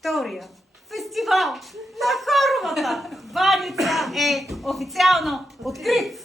Втория фестивал на хоровата баница е официално открит!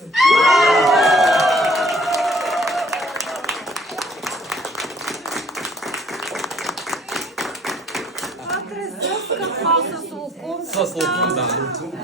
С лукум, да.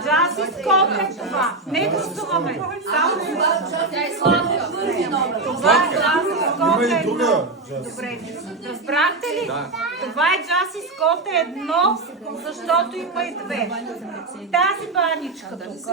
Джаз изкопе това. Не гласуваме. Само това е джаз изкопе едно. Добре. Разбрахте ли? Да. Това е джаз изкопе едно, защото има и две. Тази баничка тук,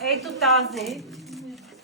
ето тази,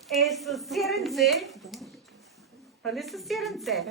е с сиренце. Нали с сиренце?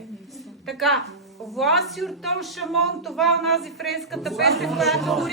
Така. Вла Сюртон Шамон, това е онази френската песен, която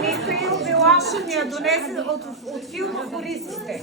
Михаил Белашев ни я донесе от филма Хористите.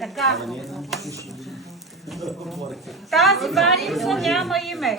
Така. Тази баница няма име.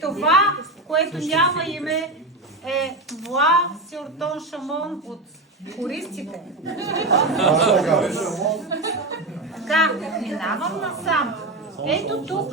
Това, което няма име, е Вла Сюртон Шамон от Хористите. Така, минавам насам. Ето тук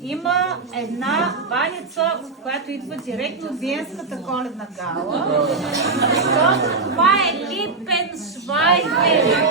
има една баница, която идва директно от Виенската коледна гала. Това е Липеншвайгер.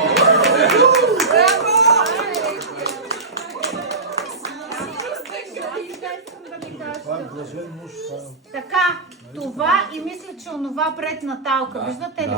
Така, това и мисля, че онова пред Наталка. Виждате ли?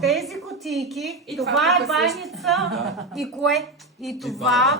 Тези кутийки, това е баница и кое? И това.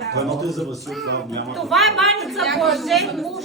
Това е баница блажен муж.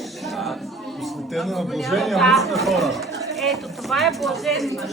Ето, това е блажен муж.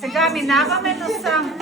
Сега минаваме насам.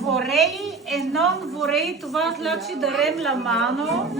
Vorei e non vorei, това значи да рем ламано.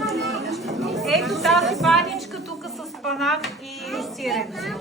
Ето тази баничка тук с панак и сиренце.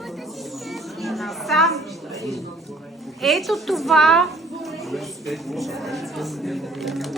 Насам. Ето това.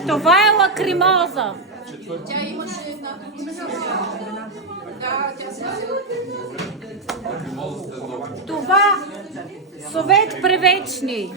Това е лакримоза. Тя имаше една Това Съвет превечни.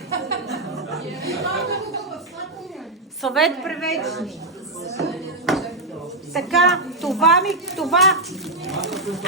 Съвет превечни. Така, това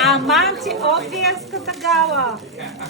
Аманти от Виенската гала.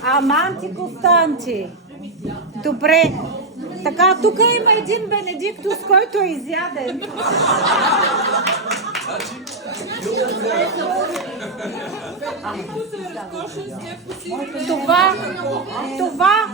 Аманти Константи. Добре. Така, тук има един Бенедиктус, който е изяден. Това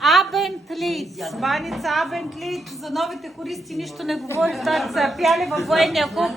Абентлит. Баница Абентлит. За новите хористи нищо не говори. Так са пяли във военния клуб.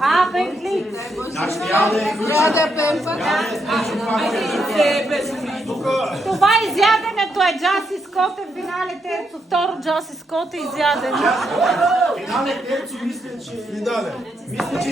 Абентлит. Това изяденето е Джаси Скот в финале Терцо. Второ Джаси Скот е изяден. Финале Терцо мисля, че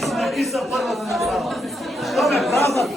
си написа първата направа. Това е празната.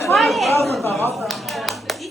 Това е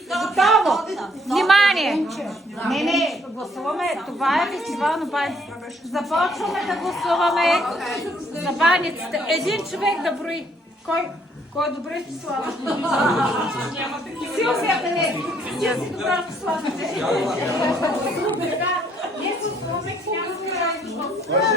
готово. Внимание! Не, гласуваме. Това е фестивал на баницата. Започваме да гласуваме за баницата. Един човек да брои. Кой е добре в числата? Силвия Пенет. Ти си добра в числата. Ние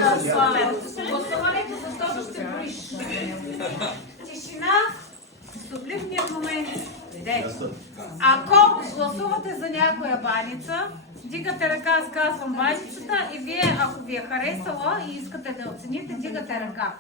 гласуваме гласуването, защото ще броиш. Тишина. Субливният момент. Ако гласувате за някоя баница, дигате ръка, аз казвам баницата и вие, ако ви е харесала и искате да оцените, дигате ръка.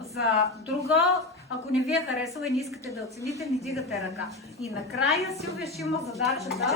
За друга, ако не ви е харесала и не искате да оцените, не дигате ръка. И накрая Силвия ще има задачата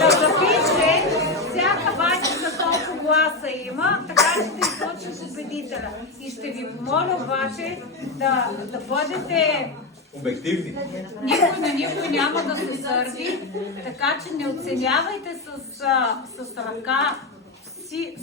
да запише всяка баница толкова гласа има, така че да излъчи победителя. И ще ви помоля обаче да бъдете обективни. Никой на никой няма да се сърди, така че не оценявайте с ръка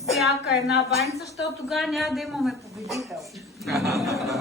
всяка една баница, защото тогава няма да имаме победител.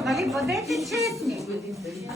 Нали, бъдете честни.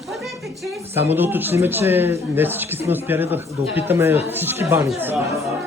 Бъдете честни. Само да уточним, че не всички сме успяли да опитаме всички баници.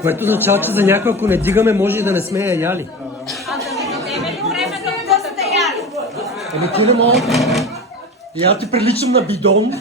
Което означава, че за някой, ако не дигаме, може и да не сме я яли. А да ви дадем ли време да сте яли? Ами ти не мога. И аз ти приличам на бидон.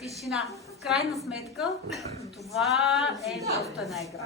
Тишина. В крайна сметка, това е е просто една игра.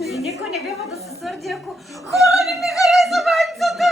И никой не бива да се сърди, ако хора не ми хареса баницата!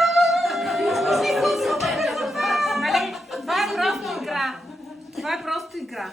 Нали? Това е просто игра. Това е просто игра.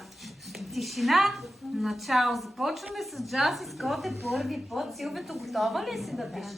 Тишина, начало. Започваме с Джаз и Скоте първи път. Силвето, готова ли си да пишеш?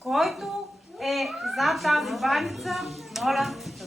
Който е за тази баница, моля.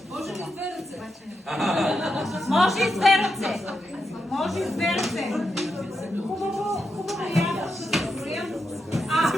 Може ли с две ръце? Може и с две ръце. Може и с две ръце. Хубаво, я ще се броя. Аз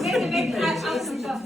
съм част.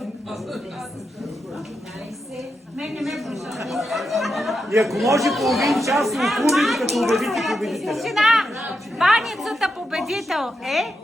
Не ме броя. И ако може половин час на клубите, като обявите победителя. Тишина! Баницата победител е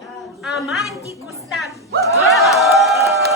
Аманди Костак. Браво!